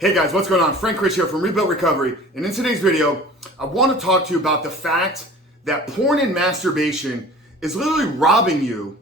Hey guys, what's going on? Frank Rich here from Rebuilt Recovery, and in today's video, I want to talk to you about the fact that porn and masturbation is literally robbing you.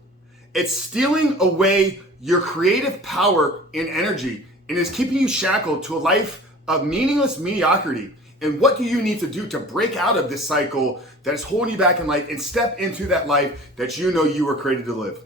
It's stealing away your creative power and energy, and is keeping you shackled to a life of meaningless mediocrity. And what do you need to do to break out of this cycle that is holding you back in life and step into that life that you know you were created to live?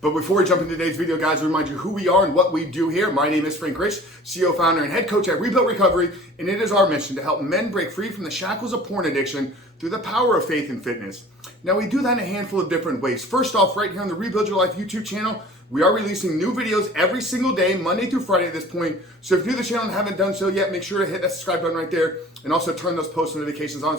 But before we jump into today's video, guys, I remind you who we are and what we do here. My name is Frank Rich, CEO, founder, and head coach at Rebuilt Recovery, and it is our mission to help men break free from the shackles of porn addiction through the power of faith and fitness. Now, we do that in a handful of different ways. First off, right here on the Rebuild Your Life YouTube channel, we are releasing new videos every single day, Monday through Friday at this point. So if you're new to the channel and haven't done so yet, make sure to hit that subscribe button right there and also turn those post notifications on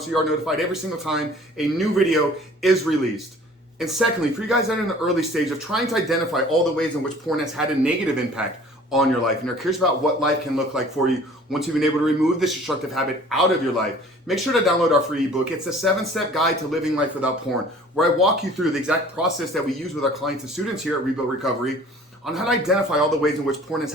so you are notified every single time a new video is released. And secondly, for you guys that are in the early stage of trying to identify all the ways in which porn has had a negative impact on your life and are curious about what life can look like for you once you've been able to remove this destructive habit out of your life, make sure to download our free ebook. It's a 7-step guide to living life without porn, where I walk you through the exact process that we use with our clients and students here at Rebuild Recovery on how to identify all the ways in which porn has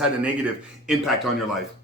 had a negative impact on your life.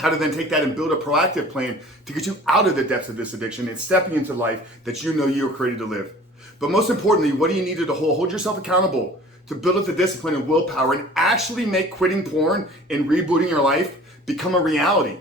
How to then take that and build a proactive plan to get you out of the depths of this addiction and stepping into life that you know you were created to live. But most importantly, what do you need to hold yourself accountable to build up the discipline and willpower and actually make quitting porn and rebooting your life become a reality.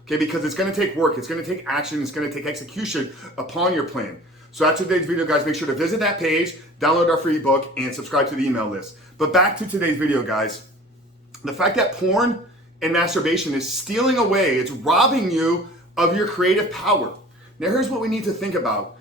Okay, because it's going to take work, it's going to take action, it's going to take execution upon your plan. So after today's video, guys, make sure to visit that page, download our free book, and subscribe to the email list. But back to today's video, guys. The fact that porn and masturbation is stealing away, it's robbing you of your creative power. Now here's what we need to think about.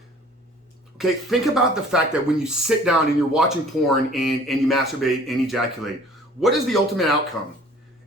Okay, think about the fact that when you sit down and you're watching porn and you masturbate and ejaculate, what is the ultimate outcome?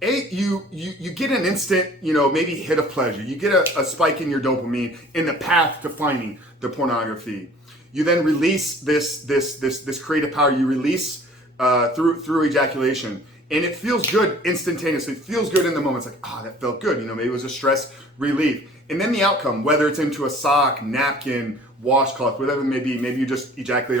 You get an instant, maybe hit of pleasure. You get a spike in your dopamine in the path to finding the pornography. You then release this creative power. You release through ejaculation, and it feels good instantaneously. It feels good in the moment. It's like, that felt good. Maybe it was a stress relief. And then the outcome, whether it's into a sock, napkin, washcloth, whatever it may be, maybe you just ejaculate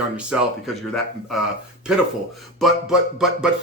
on yourself because you're that pitiful. But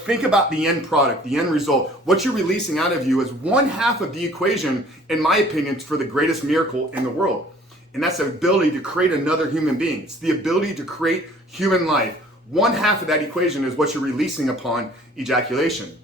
think about the end product, the end result. What you're releasing out of you is one half of the equation, in my opinion, for the greatest miracle in the world. And that's the ability to create another human being. It's the ability to create human life. One half of that equation is what you're releasing upon ejaculation.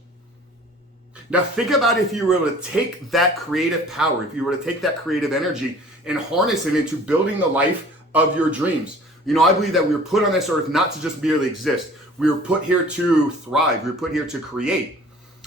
Now think about if you were able to take that creative power, if you were to take that creative energy and harness it into building the life of your dreams. I believe that we were put on this earth not to just merely exist. We were put here to thrive. We were put here to create.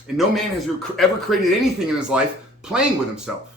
And no man has ever created anything in his life playing with himself.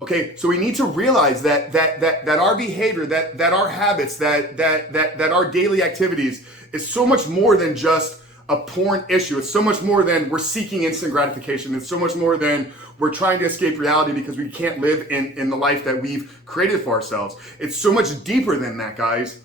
Okay, so we need to realize that our behavior, that our habits, that our daily activities is so much more than just a porn issue. It's so much more than we're seeking instant gratification. It's so much more than we're trying to escape reality because we can't live in the life that we've created for ourselves. It's so much deeper than that, guys.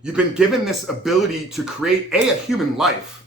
You've been given this ability to create a human life.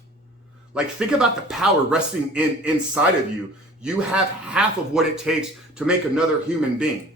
Like, think about the power resting inside of you. You have half of what it takes to make another human being.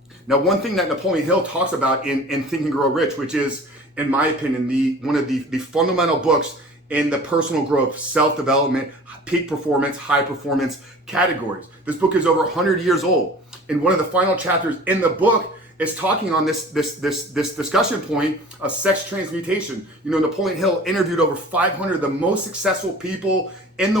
Now, one thing that Napoleon Hill talks about in Think and Grow Rich, which is, in my opinion, one of the fundamental books in the personal growth, self-development, peak performance, high performance categories. This book is over 100 years old. And one of the final chapters in the book is talking on this discussion point of sex transmutation. Napoleon Hill interviewed over 500 of the most successful people in the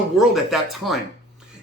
world at that time.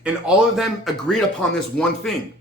And all of them agreed upon this one thing.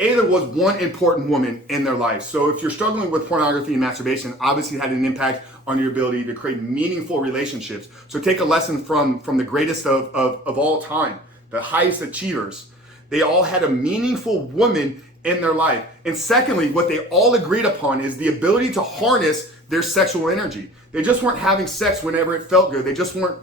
There was one important woman in their life. So if you're struggling with pornography and masturbation, obviously it had an impact on your ability to create meaningful relationships. So take a lesson from the greatest of all time, the highest achievers. They all had a meaningful woman in their life. And secondly, what they all agreed upon is the ability to harness their sexual energy. They just weren't having sex whenever it felt good. They just weren't,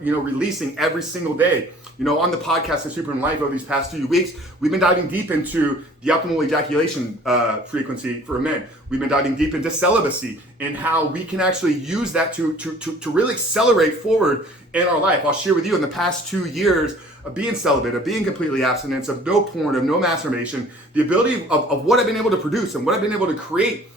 releasing every single day. On the podcast at Super in Life over these past 2 weeks, we've been diving deep into the optimal ejaculation frequency for men. We've been diving deep into celibacy and how we can actually use that to really accelerate forward in our life. I'll share with you in the past 2 years of being celibate, of being completely abstinent, of no porn, of no masturbation, the ability of what I've been able to produce and what I've been able to create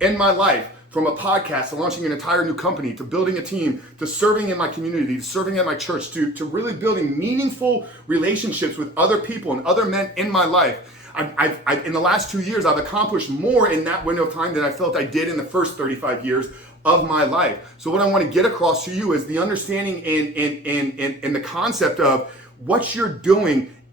in my life from a podcast to launching an entire new company, to building a team, to serving in my community, to serving at my church, to really building meaningful relationships with other people and other men in my life. I've in the last 2 years, I've accomplished more in that window of time than I felt I did in the first 35 years of my life. So what I want to get across to you is the understanding and the concept of what you're doing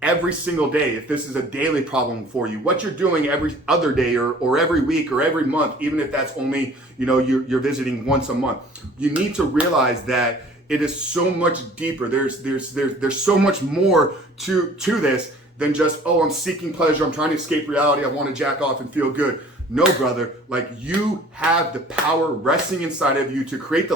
every single day. If this is a daily problem for you, what you're doing every other day or every week or every month, even if that's only, you're visiting once a month, you need to realize that it is so much deeper. There's so much more to this than just, oh, I'm seeking pleasure, I'm trying to escape reality, I want to jack off and feel good. No, brother, like you have the power resting inside of you to create the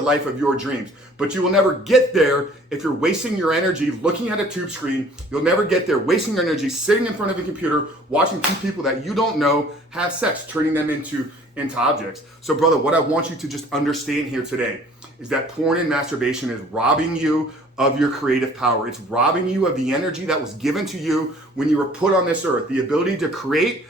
life of your dreams. But you will never get there if you're wasting your energy looking at a tube screen. You'll never get there wasting your energy sitting in front of a computer, watching two people that you don't know have sex, turning them into objects. So, brother, what I want you to just understand here today is that porn and masturbation is robbing you of your creative power. It's robbing you of the energy that was given to you when you were put on this earth, the ability to create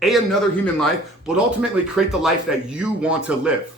another human life, but ultimately create the life that you want to live.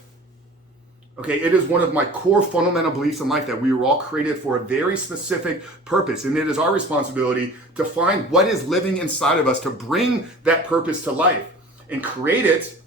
Okay, it is one of my core fundamental beliefs in life that we were all created for a very specific purpose, and it is our responsibility to find what is living inside of us, to bring that purpose to life and create it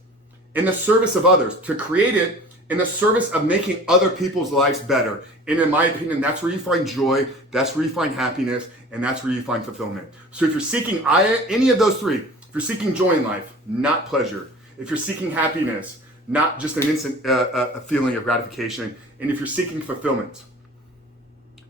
in the service of others, to create it in the service of making other people's lives better. And in my opinion, that's where you find joy, that's where you find happiness, and that's where you find fulfillment. So if you're seeking any of those three, if you're seeking joy in life, not pleasure, if you're seeking happiness, not just an instant a feeling of gratification, and if you're seeking fulfillment,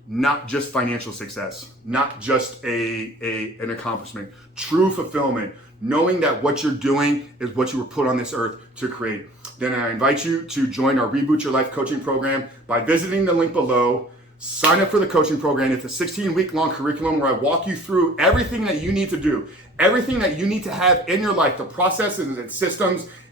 not just financial success, not just an accomplishment, true fulfillment, knowing that what you're doing is what you were put on this earth to create, then I invite you to join our Reboot Your Life coaching program by visiting the link below. Sign up for the coaching program. It's a 16-week-long curriculum where I walk you through everything that you need to do, everything that you need to have in your life, the processes and systems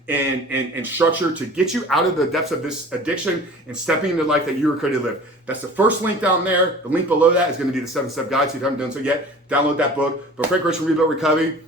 and structure to get you out of the depths of this addiction and stepping into the life that you were created to live. That's the first link down there. The link below that is going to be the 7-step guide. So if you haven't done so yet, download that book. But Frank Rich from Rebuilt Recovery.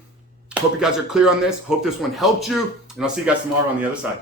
Hope you guys are clear on this. Hope this one helped you. And I'll see you guys tomorrow on the other side.